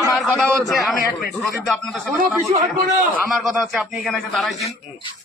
আমার কথা হচ্ছে আমি এক মিনিট প্রদীপ দা আপনাদের সাথে আমার কথা হচ্ছে আপনি এখানে এসে দাঁড়াইছেন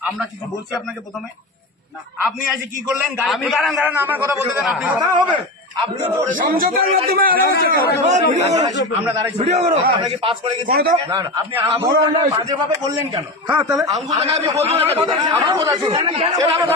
আমরা কিছু বলছি আপনাকে প্রথমে আপনি আজ কি করলেন আপনি দাঁড়ান আমার কথা বলতে দেন আপনি কথা হবে আপনি সমঝোতার মাধ্যমে আমরা দাঁড়াইছি ভিডিও করো আমরা কি পাস করে গেছি আপনি বাজেভাবে বললেন কেন হ্যাঁ তাহলে আমি বলবো আমার কথা শুনুন আমরা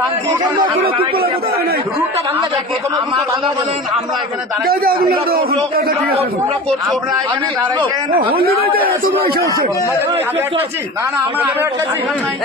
ভাঙছি আমরা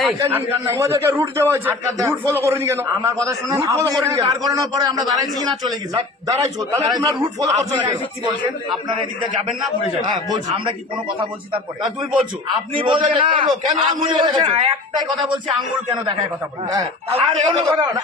এখানে আমাদেরকে রুট দেওয়া হয়েছে রুট ফলো করেনি কেন আমার কথা শুনুন দাঁড় করানোর পরে আমরা দাঁড়াইছি না চলে গেছি দাঁড়াইছো তাহলে তোমরা রুট ফলো করছো না কি বলছেন আপনারা এদিকটা যাবেন না ঘুরে যাবেন হ্যাঁ বলছি আমরা কি কোনো কথা বলছি তারপরে তুমি বলছো আপনি বলছেন কেন আঙুল একটাই কথা বলছি আঙ্গুল কেন দেখায় কথা বলছি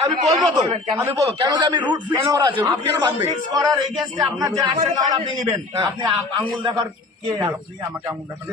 আমি বলবো তো আমি বলবো কেন যে আমি রুট ফিক্স করা আছে রুট কেন মানবে ফিক্স করার এগেইনস্টে আপনার যা অ্যাকশন নেওয়ার আপনি নেবেন আপনি আঙ্গুল দেখার কে আপনি আমাকে আঙ্গুল দেখান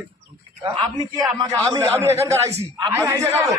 আপনি কে আমাকে আমি এখানকার আইছি আপনি দেখাবো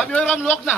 আমি ওরকম লোক না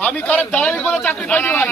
আমি কারণ দাঁড়ানি করে চাকরি পাইনি ভাই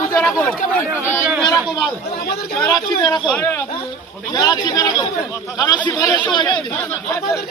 বুঝে রাখো রাখো মাল চিনে রাখো কারো সিফারিশ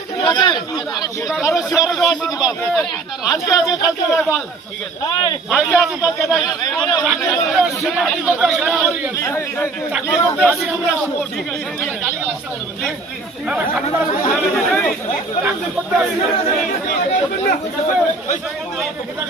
ঠিক আছে কারো সিফারিশ আসেনি বাল আজকে আছে কালকে নয় বাল আজকে আছে কালকে নয় চাকরি করতে আসি তোমরা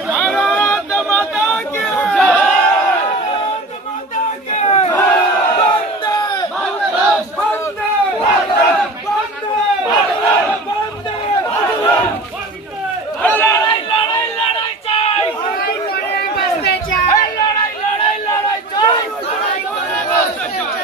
भारत माता की भारत माता की वंदे भारत वंदे भारत वंदे भारत वंदे लड़ाई लड़ाई लड़ाई चाय लड़ाई बसते चाय लड़ाई लड़ाई लड़ाई चाय लड़ाई बसते चाय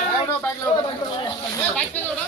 बाइक पे जोड़ा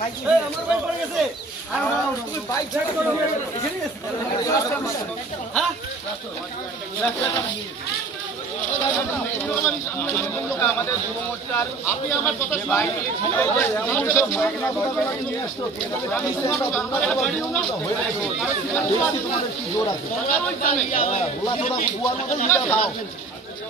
माइक আমার বাইক পড়ে গেছে তুমি বাইক ছেড়ে করো হ্যাঁ আমাদের যুব মোর্চার আপনি আমার কথা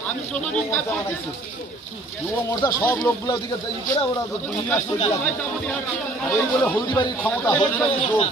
আমি যুব মোর্চা সব লোকগুলো দিকে তৈরি করে ওরা এই বলে হলদিবাড়ির ক্ষমতা হলদিবাড়ির জোর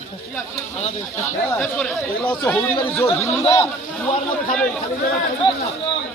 এগুলো হচ্ছে হলদিবাড়ির জোর হিন্দুরা কুয়ার মধ্যে খাবে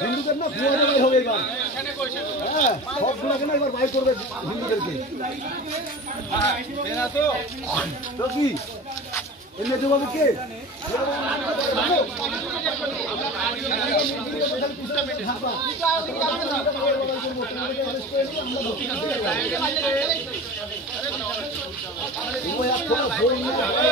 হিন্দুদের না কুয়ার মধ্যে হবে এবার হ্যাঁ সবগুলোকে না এবার বাইর করবে হিন্দুদেরকে তো কি এমনি জবাবে কে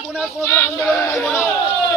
জীবনে আর কোনো আন্দোলন নাই না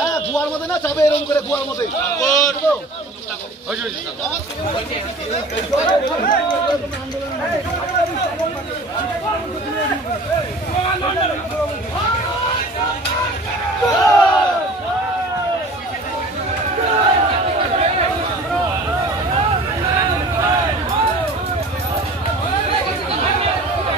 হ্যাঁ গুয়ার মধ্যে না যাবে এরকম করে গুয়ার মধ্যে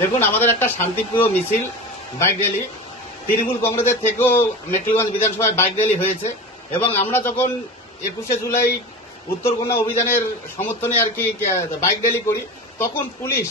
দেখুন আমাদের একটা শান্তিপ্রিয় মিছিল বাইক র্যালি তৃণমূল কংগ্রেসের থেকেও মেট্রোগঞ্জ বিধানসভায় বাইক র্যালি হয়েছে এবং আমরা যখন 21শে জুলাই উত্তরকন্যা অভিযানের সমর্থনে আর কি বাইক র্যালি করি, তখন পুলিশ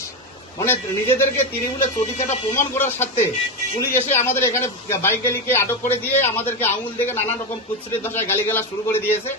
মানে নিজেদেরকে তৃণমূলের চটিচাটা প্রমাণ করার সাথে পুলিশ এসে আমাদের এখানে বাইক র্যালিকে আটক করে দিয়ে আমাদেরকে আঙুল দিয়ে নানান রকম কুৎসিত ভাষায় গালিগালাজ শুরু করে দিয়েছে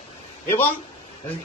এবং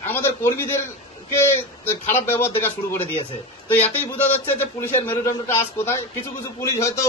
আমাদের কর্মীদেরকে খারাপ ব্যবহার দেখা শুরু করে দিয়েছে। তো এতেই বোঝা যাচ্ছে যে পুলিশের মেরুদণ্ডটা আজ কোথায়। কিছু কিছু পুলিশ হয়তো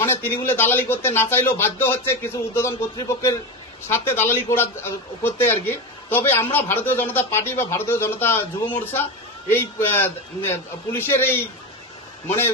মানে তৃণমূলে দালালি করতে না চাইলেও বাধ্য হচ্ছে কিছু ঊর্ধ্বতন কর্তৃপক্ষের সাথে দালালি করতে আর কি। তবে আমরা ভারতীয় জনতা পার্টি বা ভারতীয় জনতা যুব মোর্চা এই পুলিশের এই মানে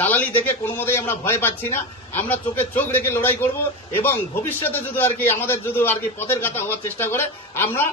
দালালি দেখে কোনো মতেই আমরা ভয় পাচ্ছি না। আমরা চোখে চোখ রেখে লড়াই করব এবং ভবিষ্যতে যদি আর কি আমাদের যদি আর কি পথের কথা হওয়ার চেষ্টা করে আমরা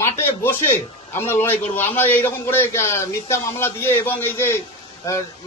মাঠে বসে আমরা লড়াই করব। আমরা এইরকম করে মিথ্যা মামলা দিয়ে এবং এই যে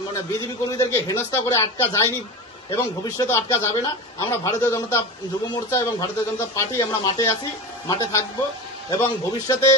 মানে বিজেপি কর্মীদেরকে হেনস্থা করে আটকা যায়নি এবং ভবিষ্যতে আটকা যাবে না। আমরা ভারতীয় জনতা যুব মোর্চা এবং ভারতীয় জনতা পার্টি আমরা মাঠে আছি, মাঠে থাকব এবং ভবিষ্যতে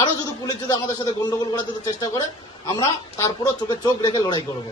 আরো যদি পুলিশ যদি আমাদের সাথে গন্ডগোল করার যদি চেষ্টা করে আমরা তারপরও চোখে চোখ রেখে লড়াই করব।